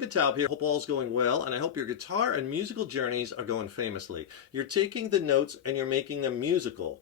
David Taub here. Hope all's going well, and I hope your guitar and musical journeys are going famously. You're taking the notes and you're making them musical.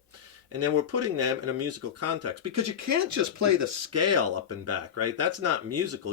And then we're putting them in a musical context, because you can't just play the scale up and back, right? That's not musical.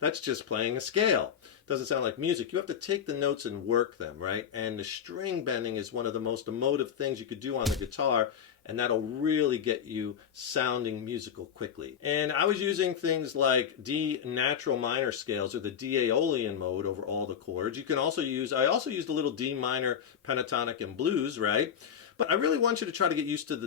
That's just playing a scale. Doesn't sound like music. You have to take the notes and work them, right? And the string bending is one of the most emotive things you could do on the guitar, and that'll really get you sounding musical quickly. And I was using things like D natural minor scales, or the D Aeolian mode, over all the chords. You can also use, I also used a little D minor pentatonic and blues, right? But I really want you to try to get used to the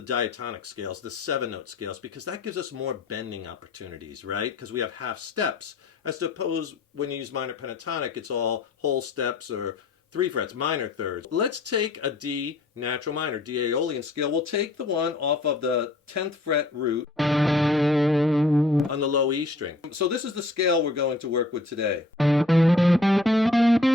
diatonic scales, the 7-note scales, because that gives us more bending opportunities, right? Because we have half steps, as opposed when you use minor pentatonic, it's all whole steps or 3 frets, minor thirds. Let's take a D natural minor, D Aeolian scale. We'll take the one off of the 10th fret root on the low E string. So this is the scale we're going to work with today.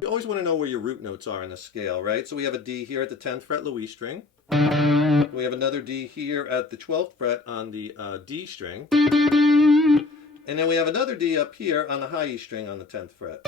You always want to know where your root notes are in the scale, right? So we have a D here at the 10th fret low E string. We have another D here at the 12th fret on the D string. And then we have another D up here on the high E string on the 10th fret.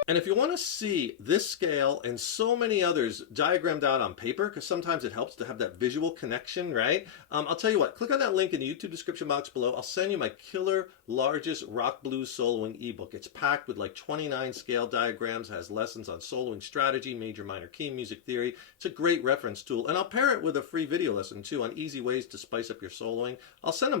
And if you want to see this scale and so many others diagrammed out on paper, because sometimes it helps to have that visual connection, right? I'll tell you what, click on that link in the YouTube description box below. I'll send you my killer largest rock blues soloing ebook. It's packed with like 29 scale diagrams, has lessons on soloing strategy, major minor key music theory. It's a great reference tool. And I'll pair it with a free video lesson too on easy ways to spice up your soloing. I'll send them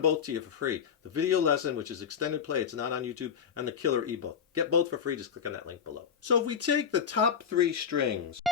both to you for free. The video lesson, which is extended play, it's not on YouTube, and the killer ebook. Get both for free, just click on that link below. So if we take the top 3 strings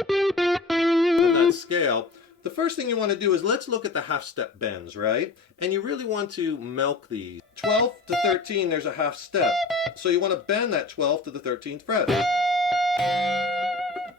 of that scale, the first thing you want to do is let's look at the half step bends, right? And you really want to milk these. 12th to 13, there's a half step. So you want to bend that 12th to the 13th fret.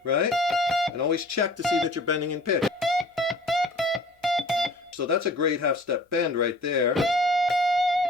Right? And always check to see that you're bending in pitch. So that's a great half step bend right there.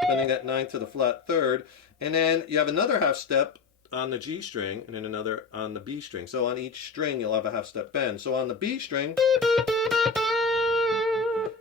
Bending that 9th to the flat 3rd. And then you have another half step on the G string, and then another on the B string. So on each string you'll have a half step bend. So on the B string,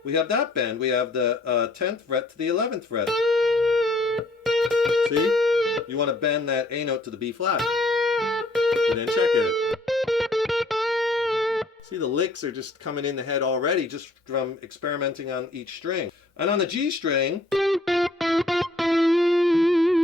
we have that bend. We have the 10th fret to the 11th fret. See? You want to bend that A note to the B flat. And then check it. See, the licks are just coming in the head already just from experimenting on each string. And on the G string,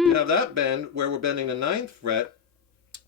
you have that bend where we're bending the 9th fret,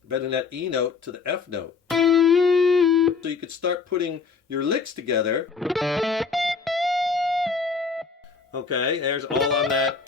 bending that E note to the F note. So you could start putting your licks together. Okay, there's all on that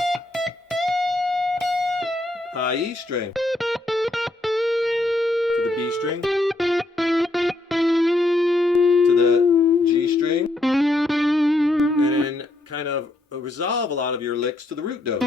high E string. To the B string. To the G string. And then kind of resolve a lot of your licks to the root note.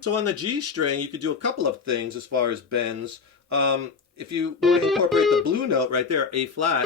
So on the G string, you could do a couple of things as far as bends. If you want to incorporate the blue note right there, A flat,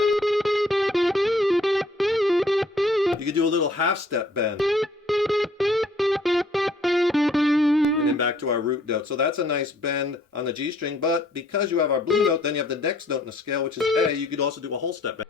you could do a little half step bend. And then back to our root note. So that's a nice bend on the G string, but because you have our blue note, then you have the next note in the scale, which is A, you could also do a whole step bend.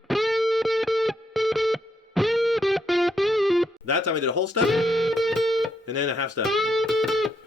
That time I did a whole step, and then a half step.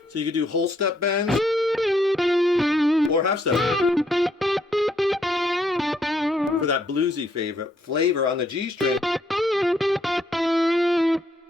So you could do whole step bends, or half step. For that bluesy flavor on the G string.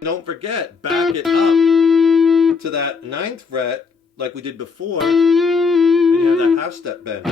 Don't forget, back it up to that 9th fret, like we did before, and you have that half step bend.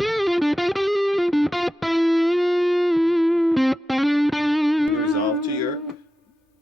You resolve to your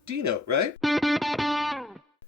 D note, right?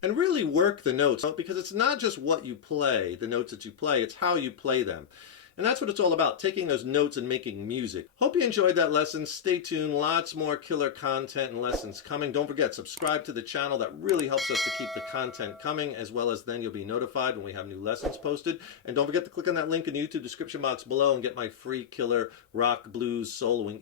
And really work the notes, because it's not just what you play, the notes that you play, it's how you play them. And that's what it's all about, taking those notes and making music. Hope you enjoyed that lesson. Stay tuned, lots more killer content and lessons coming. Don't forget, subscribe to the channel. That really helps us to keep the content coming, as well as then you'll be notified when we have new lessons posted. And don't forget to click on that link in the YouTube description box below and get my free killer rock blues soloing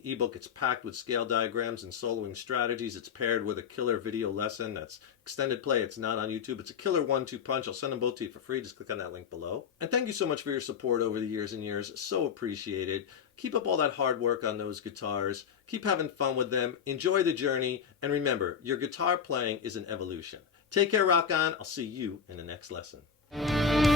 ebook. It's packed with scale diagrams and soloing strategies. It's paired with a killer video lesson that's extended play. It's not on YouTube. It's a killer 1-2 punch. I'll send them both to you for free. Just click on that link below. And thank you so much for your support over the years and years. So appreciated. Keep up all that hard work on those guitars. Keep having fun with them. Enjoy the journey. And remember, your guitar playing is an evolution. Take care, rock on. I'll see you in the next lesson.